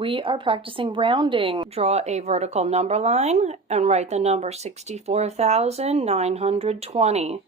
We are practicing rounding. Draw a vertical number line and write the number 64,920.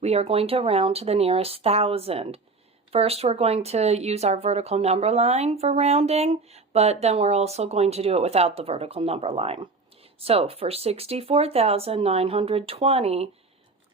We are going to round to the nearest thousand. First, we're going to use our vertical number line for rounding, but then we're also going to do it without the vertical number line. So for 64,920,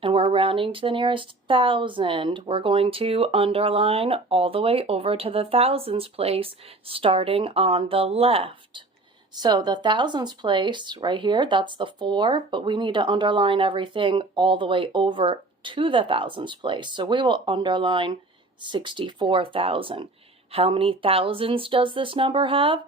and we're rounding to the nearest thousand, we're going to underline all the way over to the thousands place, starting on the left. So the thousands place right here, that's the 4, but we need to underline everything all the way over to the thousands place. So we will underline 64,000. How many thousands does this number have?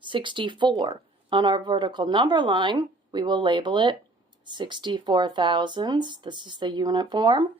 64. On our vertical number line, we will label it 64 thousandths. This is the unit form,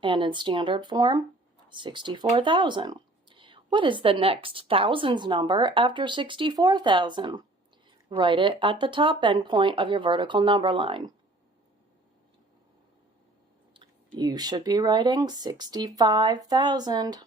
and in standard form, 64,000. What is the next thousands number after 64,000? Write it at the top end point of your vertical number line. You should be writing 65,000.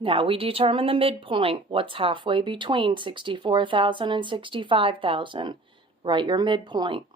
Now we determine the midpoint. What's halfway between 64,000 and 65,000? Write your midpoint.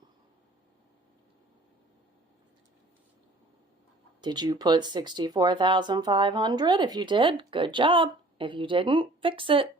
Did you put 64,500? If you did, good job. If you didn't, fix it.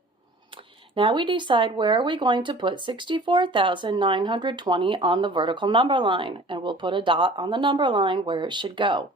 Now we decide where are we going to put 64,920 on the vertical number line, and we'll put a dot on the number line where it should go.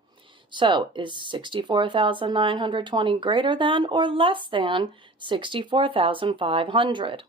So is 64,920 greater than or less than 64,500?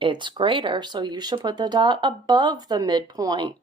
It's greater, so you should put the dot above the midpoint.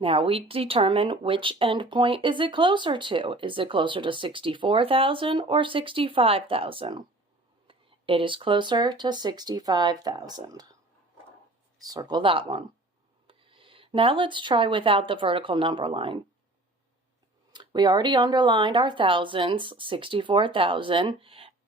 Now we determine which endpoint is it closer to. Is it closer to 64,000 or 65,000? It is closer to 65,000. Circle that one. Now let's try without the vertical number line. We already underlined our thousands, 64,000,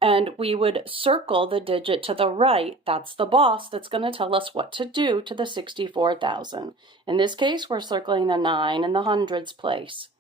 and we would circle the digit to the right. That's the boss that's going to tell us what to do to the 64,000. In this case, we're circling the 9 in the hundreds place.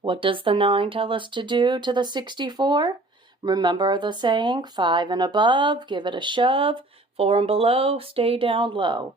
What does the 9 tell us to do to the 64? Remember the saying, 5 and above, give it a shove, 4 and below, stay down low.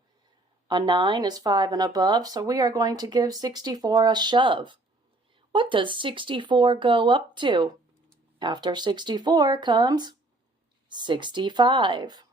A 9 is 5 and above, so we are going to give 64 a shove. What does 64 go up to? After 64 comes 65.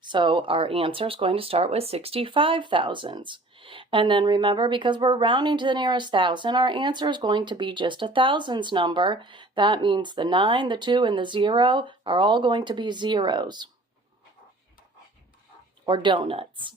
So our answer is going to start with 65 thousandths. And then remember, because we're rounding to the nearest thousand, our answer is going to be just a thousands number. That means the 9, the 2, and the 0 are all going to be zeros or donuts.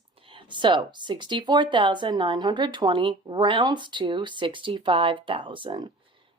So 64,920 rounds to 65,000.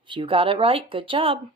If you got it right, good job.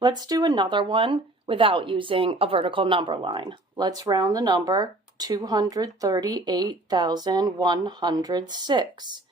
Let's do another one without using a vertical number line. Let's round the number 238,106.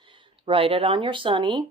Write it on your sunny.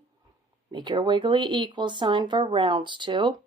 Make your wiggly equal sign for rounds to.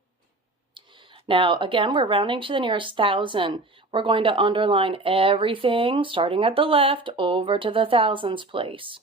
Now, again, we're rounding to the nearest thousand. We're going to underline everything, starting at the left, over to the thousands place.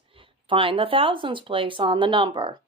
Find the thousands place on the number.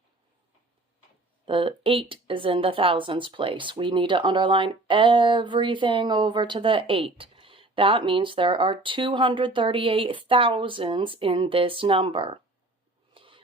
The 8 is in the thousands place. We need to underline everything over to the 8. That means there are 238 thousands in this number.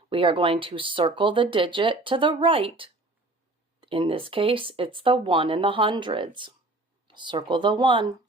We are going to circle the digit to the right. In this case, it's the 1 in the hundreds. Circle the 1.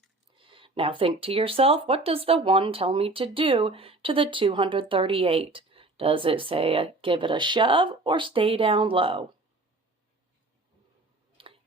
Now think to yourself, what does the 1 tell me to do to the 238? Does it say give it a shove or stay down low?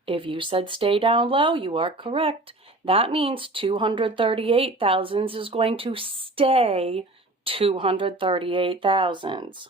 If you said stay down low, you are correct. That means 238 thousandths is going to stay 238 thousandths.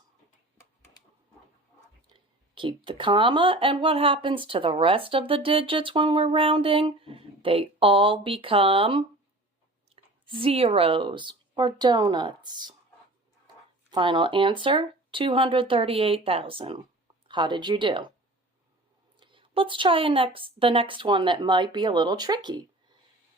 Keep the comma, and what happens to the rest of the digits when we're rounding? They all become zeros or donuts. Final answer, 238,000. How did you do? Let's try the next one that might be a little tricky.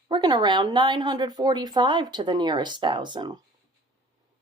We're going to round 945 to the nearest thousand.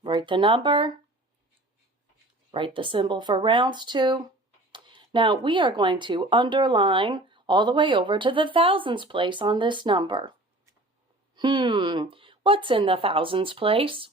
Write the number, write the symbol for rounds to. Now we are going to underline all the way over to the thousands place on this number. What's in the thousands place?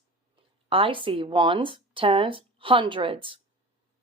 I see ones, tens, hundreds.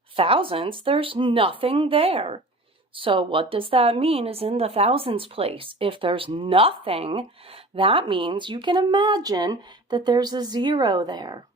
Thousands, there's nothing there. So what does that mean is in the thousands place? If there's nothing, that means you can imagine that there's a zero there.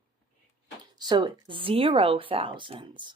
So 0 thousands.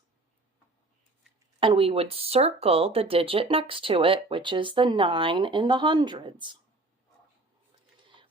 And we would circle the digit next to it, which is the 9 in the hundreds.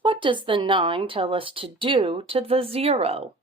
What does the 9 tell us to do to the 0?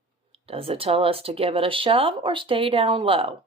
Does it tell us to give it a shove or stay down low?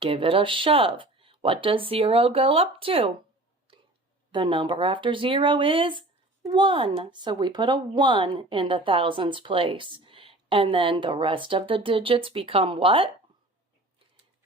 Give it a shove. What does 0 go up to? The number after 0 is 1. So we put a 1 in the thousands place. And then the rest of the digits become what?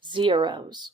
Zeros.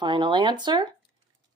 Final answer?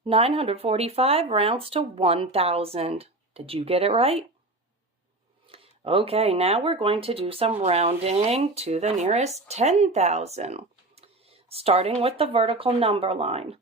945 rounds to 1,000. Did you get it right? Okay, now we're going to do some rounding to the nearest 10,000. Starting with the vertical number line.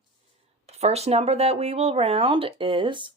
The first number that we will round is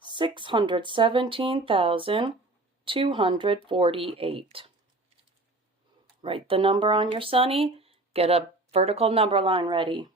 617,248. Write the number on your Sunny. Get a vertical number line ready.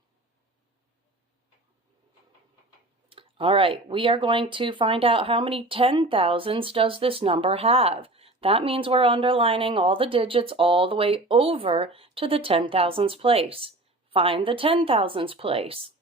All right, we are going to find out how many 10,000s does this number have. That means we're underlining all the digits all the way over to the 10,000s place. Find the 10,000s place.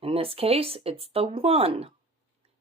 In this case, it's the 1.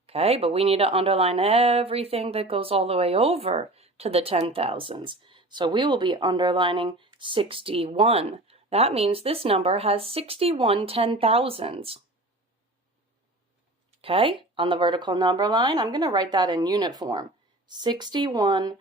Okay, but we need to underline everything that goes all the way over to the 10,000s. So we will be underlining 61. That means this number has 61 10,000s. Okay, on the vertical number line, I'm going to write that in unit form. 61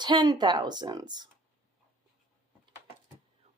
10,000s.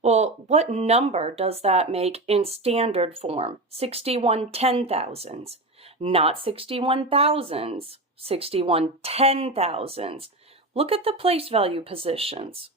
Well, what number does that make in standard form? 61 10,000s. Not 61 thousands, 61 10,000s. Look at the place value positions.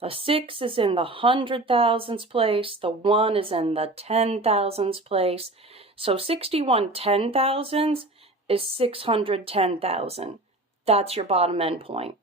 The 6 is in the 100,000s place. The 1 is in the 10,000s place. So 61 10,000s is 610,000. That's your bottom end point.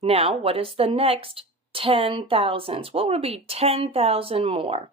Now, what is the next 10,000s? What would be 10,000 more?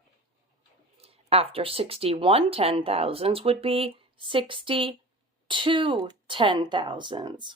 After 61 10,000s would be 62 10,000s.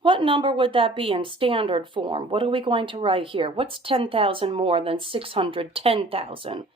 What number would that be in standard form? What are we going to write here? What's 10,000 more than 610,000?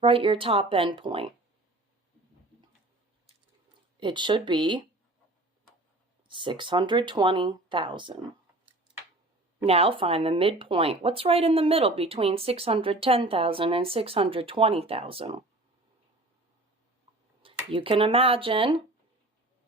Write your top end point. It should be 620,000. Now find the midpoint. What's right in the middle between 610,000 and 620,000? You can imagine,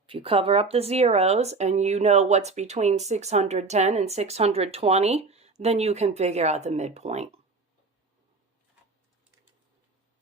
if you cover up the zeros and you know what's between 610 and 620, then you can figure out the midpoint.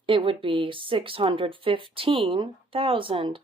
It would be 615,000.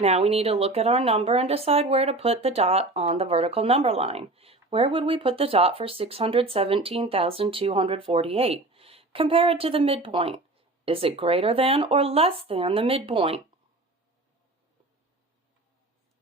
Now we need to look at our number and decide where to put the dot on the vertical number line. Where would we put the dot for 617,248? Compare it to the midpoint. Is it greater than or less than the midpoint?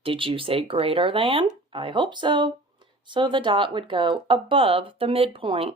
Did you say greater than? I hope so. So the dot would go above the midpoint.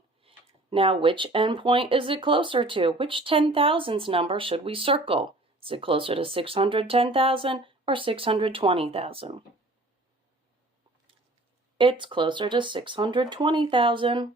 Now which endpoint is it closer to? Which 10,000s number should we circle? Is it closer to 610,000 or 620,000? It's closer to 620,000.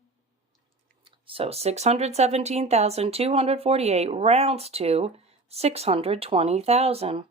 So 617,248 rounds to 620,000.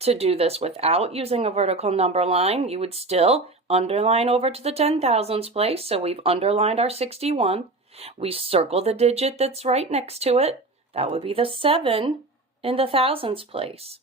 To do this without using a vertical number line, you would still underline over to the 10,000s place. So we've underlined our 61. We circle the digit that's right next to it. That would be the 7 in the thousands place.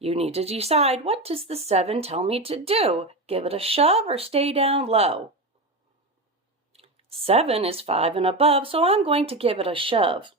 You need to decide, what does the 7 tell me to do? Give it a shove or stay down low? 7 is 5 and above, so I'm going to give it a shove.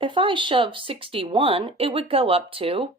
If I shove 61, it would go up to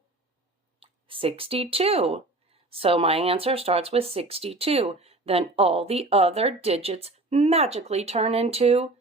62. So my answer starts with 62. then all the other digits magically turn into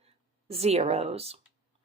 zeros.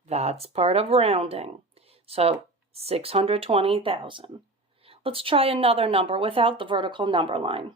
That's part of rounding. So 620,000. Let's try another number without the vertical number line.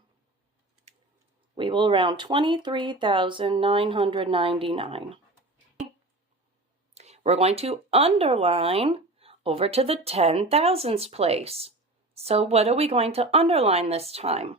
We will round 23,999. We're going to underline over to the 10,000s place. So what are we going to underline this time?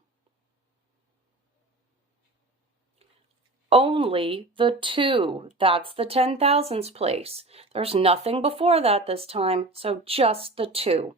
Only the 2. That's the 10,000s place. There's nothing before that this time, so just the 2.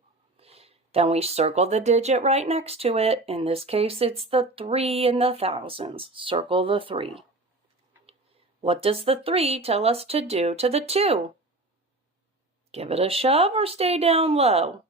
Then we circle the digit right next to it. In this case, it's the 3 in the thousands. Circle the 3. What does the 3 tell us to do to the 2? Give it a shove or stay down low?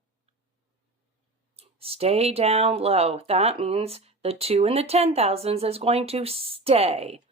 Stay down low. That means the 2 in the 10,000s is going to stay.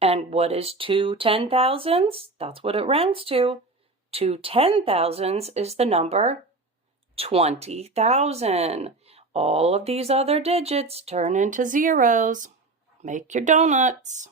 And what is 2 10,000s? That's what it rounds to. 2 10,000s is the number 20,000. All of these other digits turn into zeros. Make your donuts.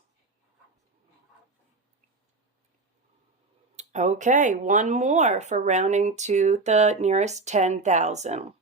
Okay, one more for rounding to the nearest 10,000.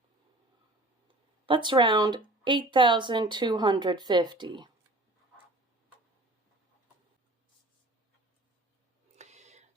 Let's round 8,250.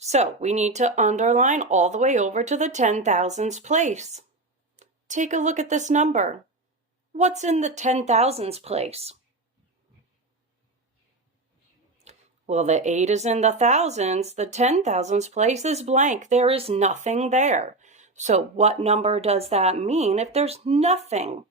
So we need to underline all the way over to the 10,000s place. Take a look at this number. What's in the 10,000s place? Well, the 8 is in the thousands. The 10,000s place is blank. There is nothing there. So what number does that mean if there's nothing?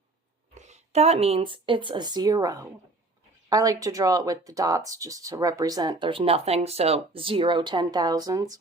That means it's a 0. I like to draw it with the dots just to represent there's nothing, so 0 10,000s.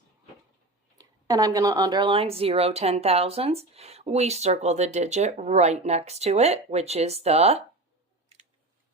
And I'm going to underline 0 10,000s. We circle the digit right next to it, which is the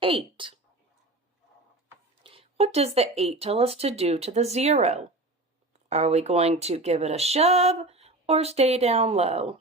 8. What does the 8 tell us to do to the 0? Are we going to give it a shove or stay down low?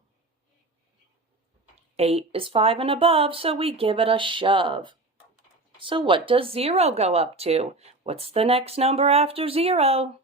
8 is 5 and above, so we give it a shove. So what does 0 go up to? What's the next number after 0?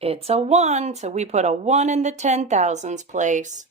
It's a 1, so we put a 1 in the 10,000s place.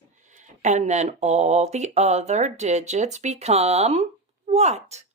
And then all the other digits become what?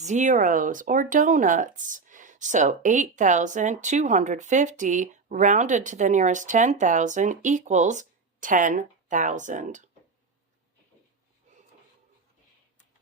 Zeros or donuts. So 8,250 rounded to the nearest 10,000 equals 10,000.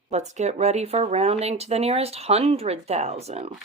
Let's get ready for rounding to the nearest 100,000.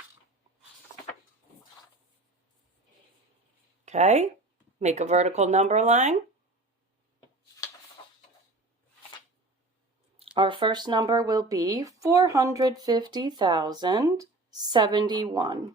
Okay, make a vertical number line. Our first number will be 450,071.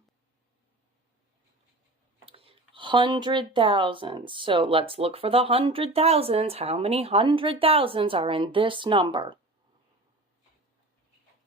100,000. So let's look for the 100,000s. How many 100,000s are in this number?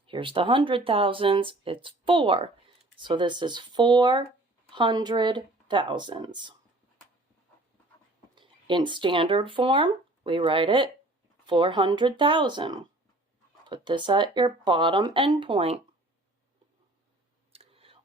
Here's the 100,000s. It's 4. So this is 400,000s. In standard form, we write it 400,000. Put this at your bottom endpoint.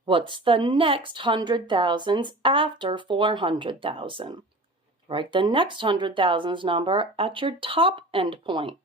What's the next 100,000s after 400,000? Write the next 100,000s number at your top endpoint.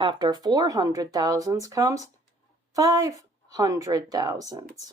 After 400,000s comes 500,000s.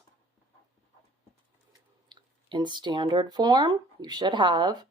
In standard form, you should have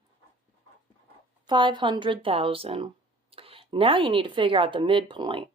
500,000. Now you need to figure out the midpoint.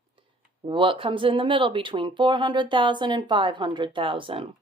What comes in the middle between 400,000 and 500,000?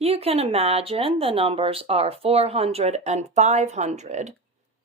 You can imagine the numbers are 400 and 500.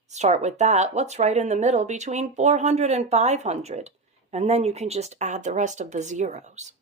Start with that. What's right in the middle between 400 and 500? And then you can just add the rest of the zeros.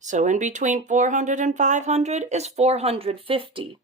So in between 400 and 500 is 450.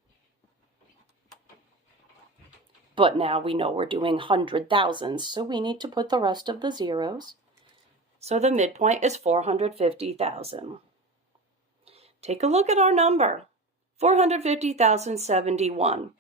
But now we know we're doing 100,000s, so we need to put the rest of the zeros. So the midpoint is 450,000. Take a look at our number, 450,071.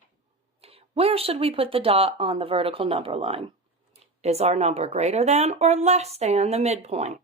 Where should we put the dot on the vertical number line? Is our number greater than or less than the midpoint?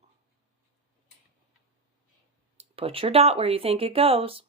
Put your dot where you think it goes.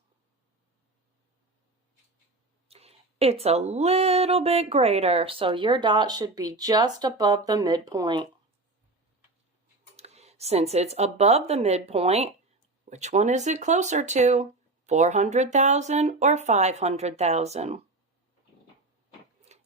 It's a little bit greater, so your dot should be just above the midpoint. Since it's above the midpoint, which one is it closer to? 400,000 or 500,000?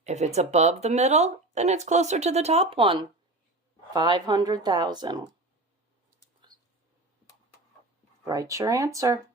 If it's above the middle, then it's closer to the top one, 500,000. Write your answer.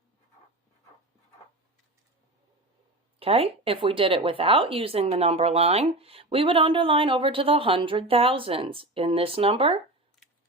Okay, if we did it without using the number line, we would underline over to the hundred thousands. In this number,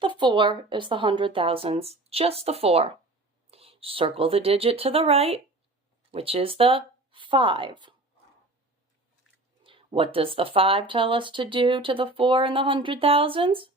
the 4 is the hundred thousands, just the 4. Circle the digit to the right, which is the 5. What does the 5 tell us to do to the 4 in the hundred thousands?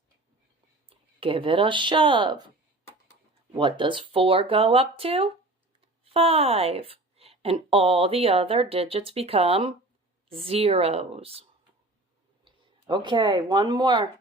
Give it a shove. What does 4 go up to? 5. And all the other digits become zeros. Okay, one more.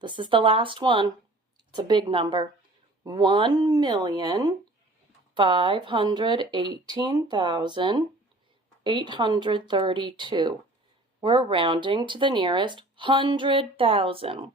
This is the last one. It's a big number. 1,518,832. We're rounding to the nearest 100,000.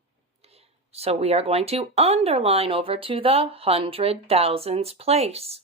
So we are going to underline over to the hundred thousands place.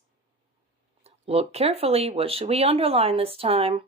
Look carefully. What should we underline this time?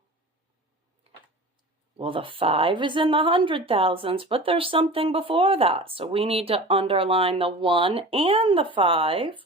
Well, the 5 is in the hundred thousands, but there's something before that. So we need to underline the 1 and the 5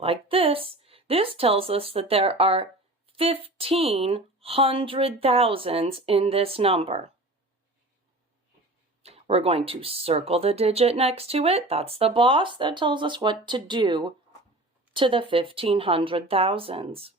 like this. This tells us that there are 15 hundred thousands in this number. We're going to circle the digit next to it. That's the boss. That tells us what to do to the 1,500 thousands.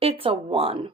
It's a 1.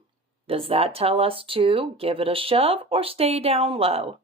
Does that tell us to give it a shove or stay down low?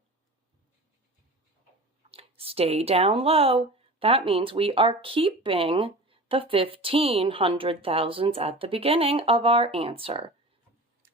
Stay down low. That means we are keeping the 1,500 thousands at the beginning of our answer.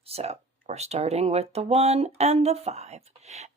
So we're starting with the 1 and the 5.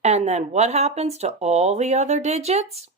And then what happens to all the other digits?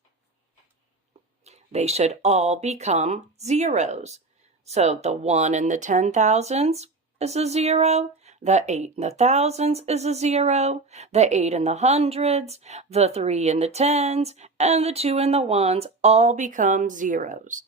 They should all become zeros. So the 1 in the 10,000s is a 0. The 8 in the thousands is a 0. The 8 in the hundreds, the 3 in the tens, and the 2 in the ones all become zeros.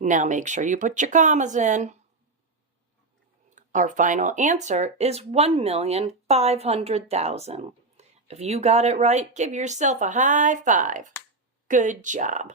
Now make sure you put your commas in. Our final answer is 1,500,000. If you got it right, give yourself a high five. Good job.